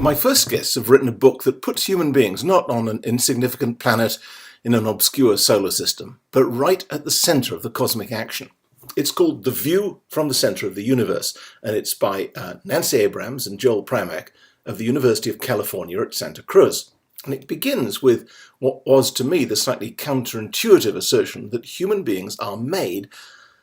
My first guests have written a book that puts human beings not on an insignificant planet in an obscure solar system, but right at the center of the cosmic action. It's called The View from the Center of the Universe, and it's by Nancy Abrams and Joel Primack of the University of California at Santa Cruz. And it begins with what was to me the slightly counterintuitive assertion that human beings are made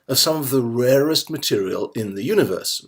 of some of the rarest material in the universe.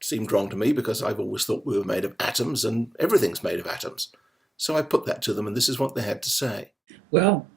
It seemed wrong to me because I've always thought we were made of atoms and everything's made of atoms. So I put that to them and this is what they had to say. Well,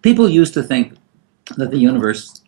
people used to think that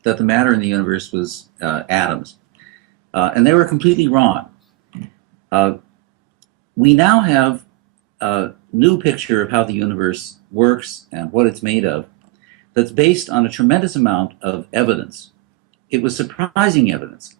that the matter in the universe was atoms, and they were completely wrong. We now have a new picture of how the universe works and what it's made of that's based on a tremendous amount of evidence. It was surprising evidence,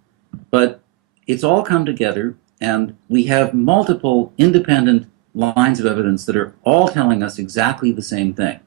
but it's all come together, and we have multiple independent lines of evidence that are all telling us exactly the same thing.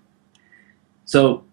So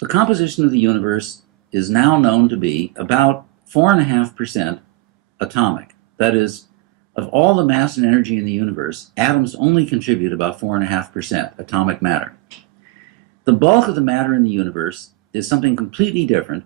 the composition of the universe is now known to be about 4.5% atomic. That is, of all the mass and energy in the universe, atoms only contribute about 4.5% atomic matter. The bulk of the matter in the universe is something completely different.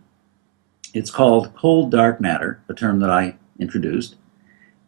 It's called cold dark matter, a term that I introduced,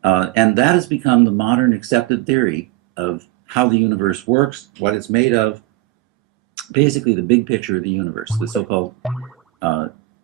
and that has become the modern accepted theory of how the universe works, what it's made of, basically the big picture of the universe, the so-called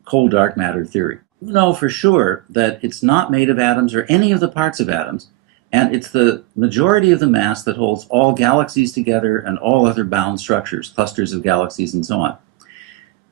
cold dark matter theory. We know for sure that it's not made of atoms or any of the parts of atoms, and it's the majority of the mass that holds all galaxies together and all other bound structures, clusters of galaxies and so on.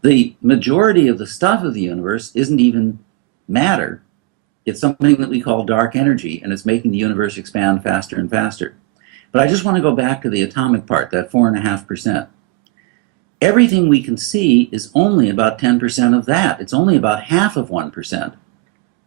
The majority of the stuff of the universe isn't even matter. It's something that we call dark energy, and it's making the universe expand faster and faster. But I just want to go back to the atomic part, that 4.5%. Everything we can see is only about 10% of that. It's only about half of 1%.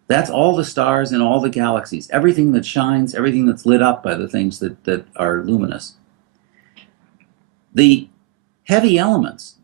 That's all the stars in all the galaxies, everything that shines, everything that's lit up by the things that are luminous. The heavy elements,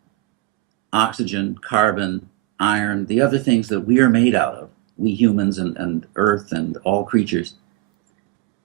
oxygen, carbon, iron, the other things that we are made out of, we humans and Earth and all creatures,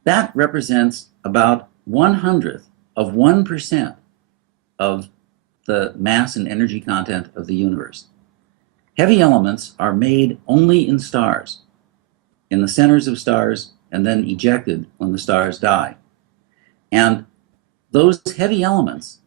that represents about 1/100th of 1% of the mass and energy content of the universe. Heavy elements are made only in stars, in the centers of stars, and then ejected when the stars die. And those heavy elements,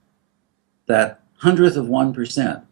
that 1/100th of 1%,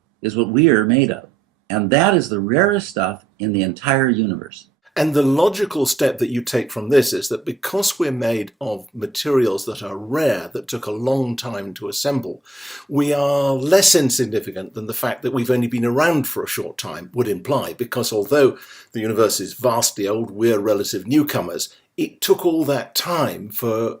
is what we are made of. And that is the rarest stuff in the entire universe. And the logical step that you take from this is that because we're made of materials that are rare, that took a long time to assemble, we are less insignificant than the fact that we've only been around for a short time would imply, because although the universe is vastly old, we're relative newcomers, it took all that time for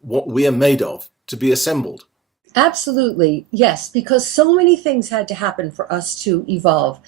what we are made of to be assembled. Absolutely, yes, because so many things had to happen for us to evolve.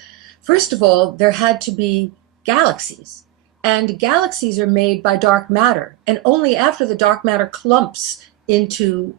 First of all, there had to be galaxies. And galaxies are made by dark matter. And only after the dark matter clumps into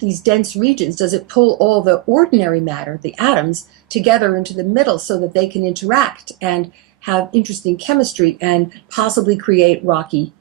these dense regions does it pull all the ordinary matter, the atoms, together into the middle so that they can interact and have interesting chemistry and possibly create rocky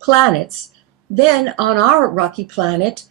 planets. Then on our rocky planet,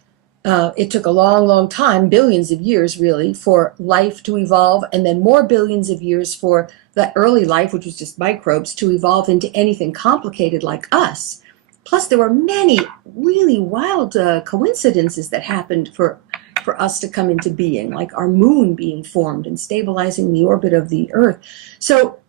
it took a long, long time, billions of years really, for life to evolve, and then more billions of years for that early life, which was just microbes, to evolve into anything complicated like us. Plus, there were many really wild coincidences that happened for us to come into being, like our moon being formed and stabilizing the orbit of the Earth. So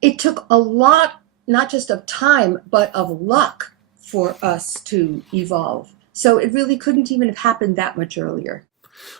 it took a lot, not just of time, but of luck for us to evolve. So it really couldn't even have happened that much earlier.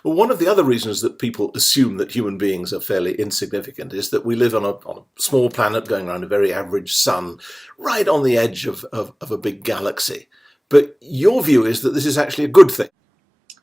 Well, one of the other reasons that people assume that human beings are fairly insignificant is that we live on a small planet going around a very average sun, right on the edge of a big galaxy. But your view is that this is actually a good thing.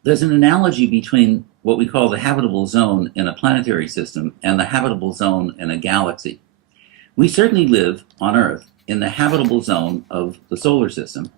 There's an analogy between what we call the habitable zone in a planetary system and the habitable zone in a galaxy. We certainly live on Earth in the habitable zone of the solar system.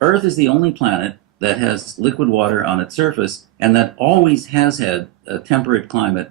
Earth is the only planet that has liquid water on its surface and that always has had a temperate climate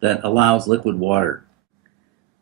that allows liquid water.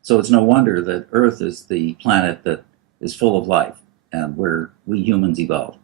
So it's no wonder that Earth is the planet that is full of life and where we humans evolved.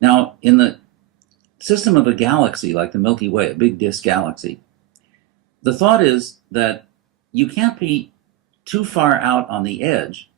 Now, in the system of a galaxy like the Milky Way, a big disk galaxy, the thought is that you can't be too far out on the edge,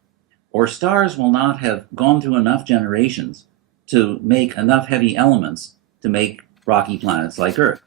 or stars will not have gone through enough generations to make enough heavy elements to make rocky planets like Earth.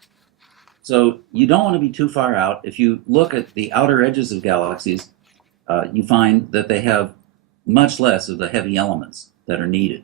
So you don't want to be too far out. If you look at the outer edges of galaxies, you find that they have much less of the heavy elements that are needed.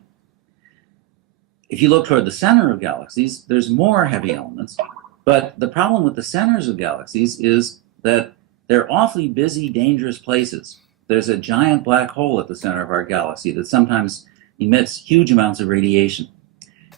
If you look toward the center of galaxies, there's more heavy elements. But the problem with the centers of galaxies is that they're awfully busy, dangerous places. There's a giant black hole at the center of our galaxy that sometimes emits huge amounts of radiation.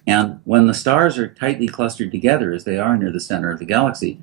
And when the stars are tightly clustered together, as they are near the center of the galaxy,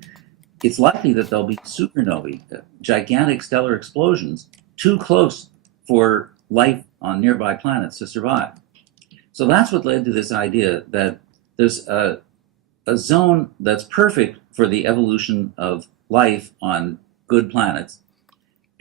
it's likely that there'll be supernovae, gigantic stellar explosions, too close for life on nearby planets to survive. So that's what led to this idea that there's a zone that's perfect for the evolution of life on good planets.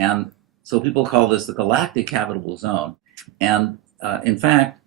And so people call this the galactic habitable zone. And in fact,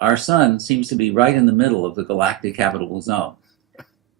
our sun seems to be right in the middle of the galactic habitable zone.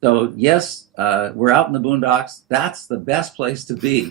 So yes, we're out in the boondocks. That's the best place to be.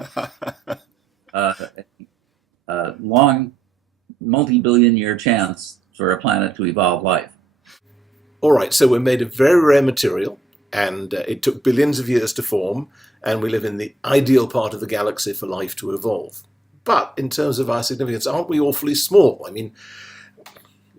Long, multi-billion year chance for a planet to evolve life. All right, so we're made of very rare material, and it took billions of years to form, and we live in the ideal part of the galaxy for life to evolve. But in terms of our significance, aren't we awfully small? I mean,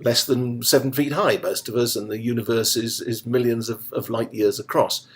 less than 7 feet high, most of us, and the universe is millions of light years across.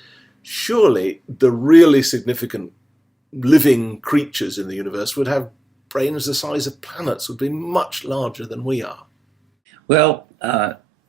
Surely the really significant living creatures in the universe would have brains the size of planets, would be much larger than we are. Well,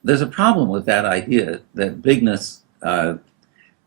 there's a problem with that idea that bigness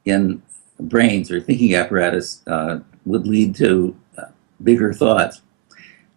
in brains or thinking apparatus would lead to bigger thoughts.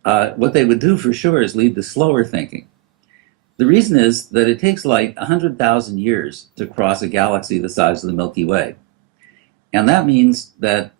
What they would do for sure is lead to slower thinking. The reason is that it takes light 100,000 years to cross a galaxy the size of the Milky Way. And that means that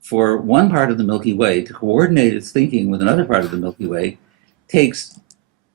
for one part of the Milky Way to coordinate its thinking with another part of the Milky Way takes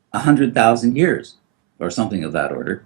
100,000 years or something of that order.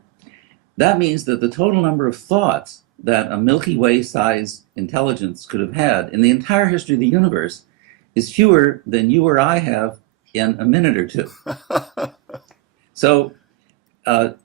That means that the total number of thoughts that a Milky Way-sized intelligence could have had in the entire history of the universe is fewer than you or I have in a minute or two. So, to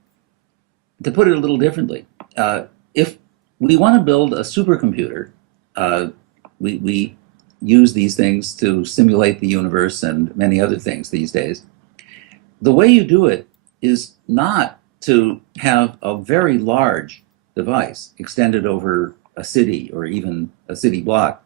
put it a little differently, if we want to build a supercomputer, we use these things to simulate the universe and many other things these days. The way you do it is not to have a very large device extended over a city or even a city block.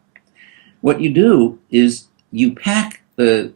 What you do is you pack the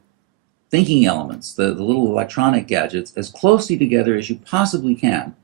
thinking elements, the little electronic gadgets, as closely together as you possibly can.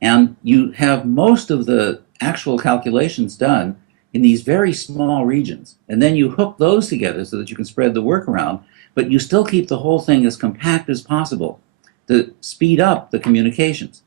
And you have most of the actual calculations done in these very small regions. And then you hook those together so that you can spread the work around, but you still keep the whole thing as compact as possible to speed up the communications.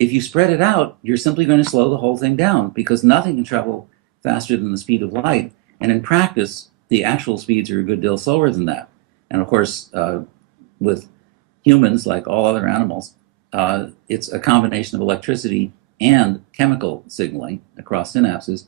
If you spread it out, you're simply going to slow the whole thing down because nothing can travel faster than the speed of light. And in practice, the actual speeds are a good deal slower than that. And of course, with humans, like all other animals, it's a combination of electricity and chemical signaling across synapses.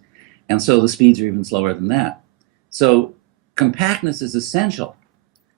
And so the speeds are even slower than that. So compactness is essential.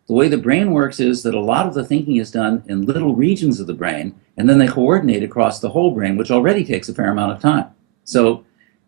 The way the brain works is that a lot of the thinking is done in little regions of the brain, and then they coordinate across the whole brain, which already takes a fair amount of time. So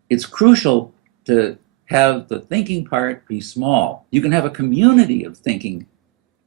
it's crucial to have the thinking part be small. You can have a community of thinking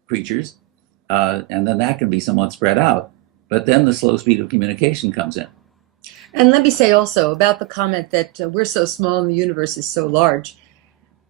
creatures, and then that can be somewhat spread out. But then the slow speed of communication comes in. And let me say also about the comment that we're so small and the universe is so large.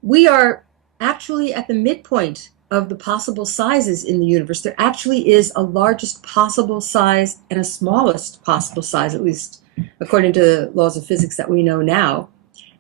We are actually at the midpoint of the possible sizes in the universe. There actually is a largest possible size and a smallest possible size, at least according to the laws of physics that we know now.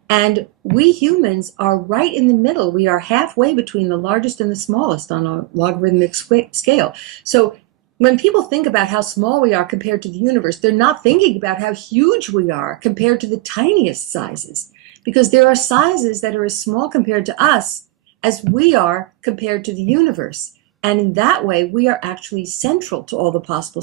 And we humans are right in the middle. We are halfway between the largest and the smallest on a logarithmic scale. So when people think about how small we are compared to the universe, they're not thinking about how huge we are compared to the tiniest sizes, because there are sizes that are as small compared to us as we are compared to the universe. And in that way, we are actually central to all the possible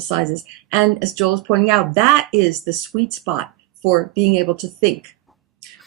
sizes. And as Joel is pointing out, that is the sweet spot for being able to think.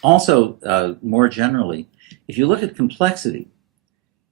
Also, more generally, if you look at complexity,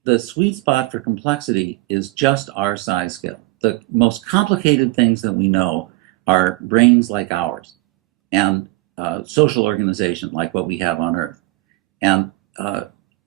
the sweet spot for complexity is just our size scale. The most complicated things that we know are brains like ours and social organization like what we have on Earth. And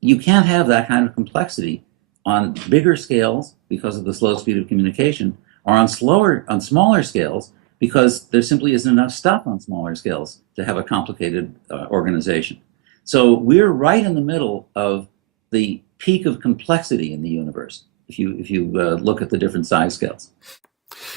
you can't have that kind of complexity on bigger scales because of the slow speed of communication, or on smaller scales because there simply isn't enough stuff on smaller scales to have a complicated organization. So we're right in the middle of the peak of complexity in the universe if you look at the different size scales.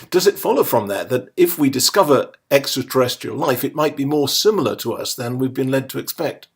Does it follow from that if we discover extraterrestrial life, it might be more similar to us than we've been led to expect?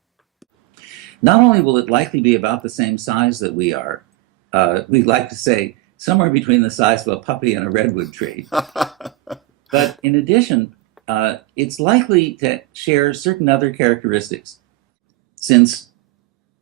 Not only will it likely be about the same size that we are, we'd like to say somewhere between the size of a puppy and a redwood tree. But in addition, it's likely to share certain other characteristics. Since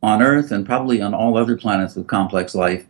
on Earth and probably on all other planets with complex life,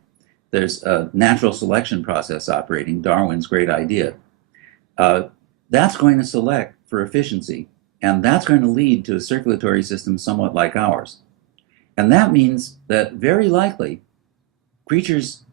there's a natural selection process operating, Darwin's great idea. That's going to select for efficiency, and that's going to lead to a circulatory system somewhat like ours. And that means that very likely creatures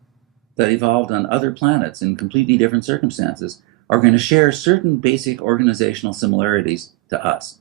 that evolved on other planets in completely different circumstances are going to share certain basic organizational similarities to us.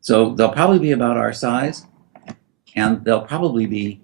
So they'll probably be about our size, and they'll probably be,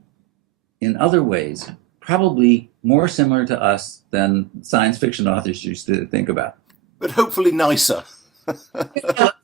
in other ways, probably more similar to us than science fiction authors used to think about. But hopefully nicer.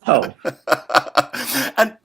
Oh. And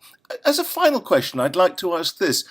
as a final question, I'd like to ask this.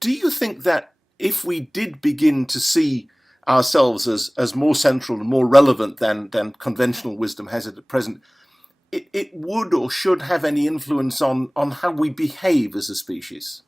Do you think that if we did begin to see ourselves as more central and more relevant than conventional wisdom has it at present, it would or should have any influence on how we behave as a species?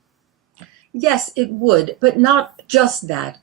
Yes, it would, but not just that.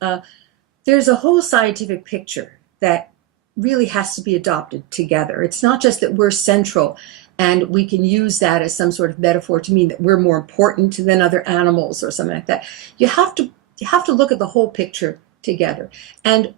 There's a whole scientific picture that really has to be adopted together. It's not just that we're central and we can use that as some sort of metaphor to mean that we're more important than other animals or something like that. You have to look at the whole picture together. And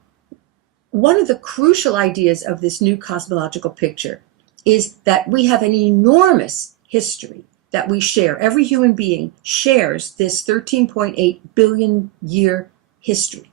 one of the crucial ideas of this new cosmological picture is that we have an enormous history that we share. Every human being shares this 13.8 billion year history.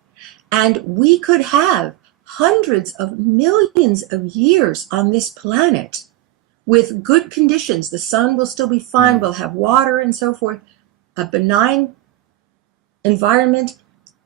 And we could have hundreds of millions of years on this planet with good conditions. The sun will still be fine, we'll have water and so forth, a benign environment,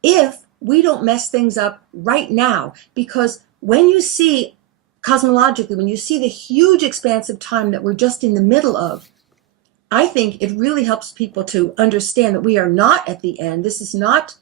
if we don't mess things up right now. Because when you see, cosmologically, when you see the huge expanse of time that we're just in the middle of, I think it really helps people to understand that we are not at the end. This is not,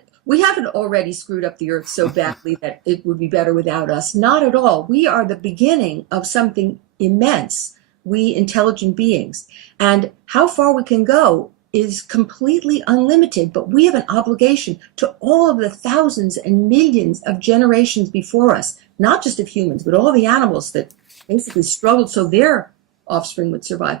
we haven't already screwed up the Earth so badly that it would be better without us. Not at all. We are the beginning of something immense, we intelligent beings. And how far we can go is completely unlimited, but we have an obligation to all of the thousands and millions of generations before us, not just of humans, but all the animals that basically struggled so their offspring would survive.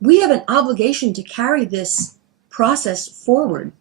We have an obligation to carry this process forward.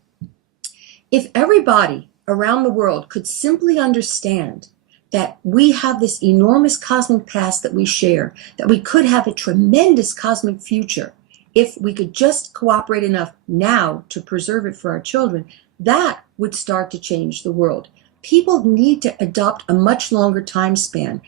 If everybody around the world could simply understand that we have this enormous cosmic past that we share, that we could have a tremendous cosmic future, if we could just cooperate enough now to preserve it for our children, that would start to change the world. People need to adopt a much longer time span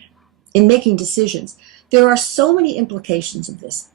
in making decisions. There are so many implications of this.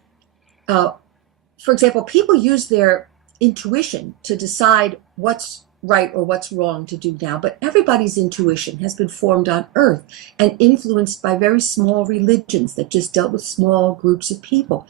For example, people use their intuition to decide what's right or what's wrong to do now, but everybody's intuition has been formed on Earth and influenced by very small religions that just dealt with small groups of people.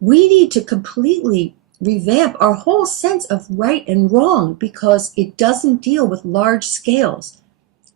We need to completely revamp our whole sense of right and wrong because it doesn't deal with large scales.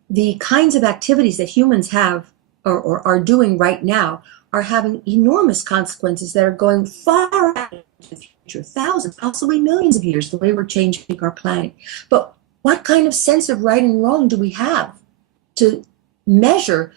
The kinds of activities that humans have or are doing right now are having enormous consequences that are going far out into the future, thousands, possibly millions of years, the way we're changing our planet. But what kind of sense of right and wrong do we have to measure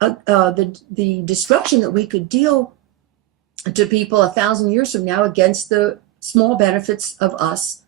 the destruction that we could deal to people 1,000 years from now against the small benefits of us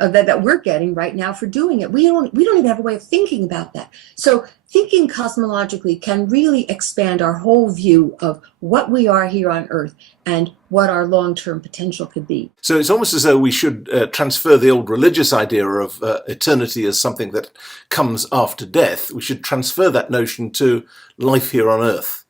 that we're getting right now for doing it. We don't even have a way of thinking about that. So thinking cosmologically can really expand our whole view of what we are here on Earth and what our long-term potential could be. So it's almost as though we should transfer the old religious idea of eternity as something that comes after death. We should transfer that notion to life here on Earth.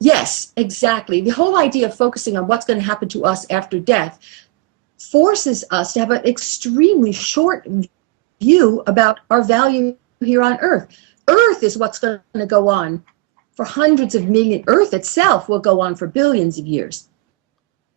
Yes, exactly. The whole idea of focusing on what's going to happen to us after death forces us to have an extremely short view about our value here on Earth. Earth is what's going to go on for hundreds of millions. Earth itself will go on for billions of years.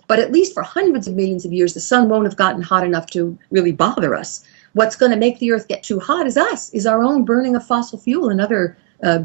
But at least for hundreds of millions of years, the sun won't have gotten hot enough to really bother us. What's going to make the Earth get too hot is our own burning of fossil fuel and other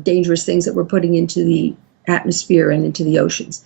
dangerous things that we're putting into the atmosphere and into the oceans.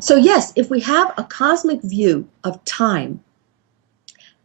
So yes, if we have a cosmic view of time,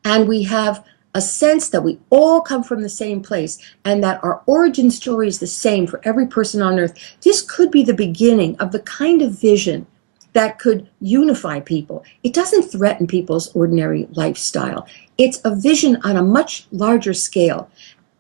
and we have a sense that we all come from the same place and that our origin story is the same for every person on Earth, this could be the beginning of the kind of vision that could unify people. It doesn't threaten people's ordinary lifestyle. It's a vision on a much larger scale,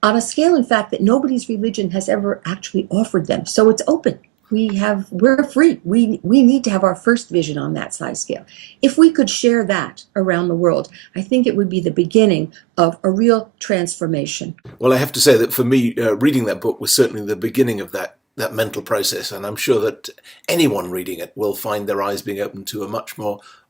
on a scale, in fact, that nobody's religion has ever actually offered them. So it's open. We're free. We need to have our first vision on that size scale. If we could share that around the world, I think it would be the beginning of a real transformation. Well, I have to say that for me, reading that book was certainly the beginning of that mental process, and I'm sure that anyone reading it will find their eyes being opened to a much more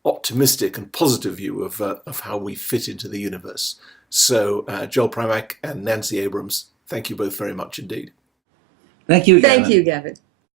optimistic and positive view of how we fit into the universe. So, Joel Primack and Nancy Abrams, thank you both very much indeed. Thank you, Gavin. Thank you, Gavin.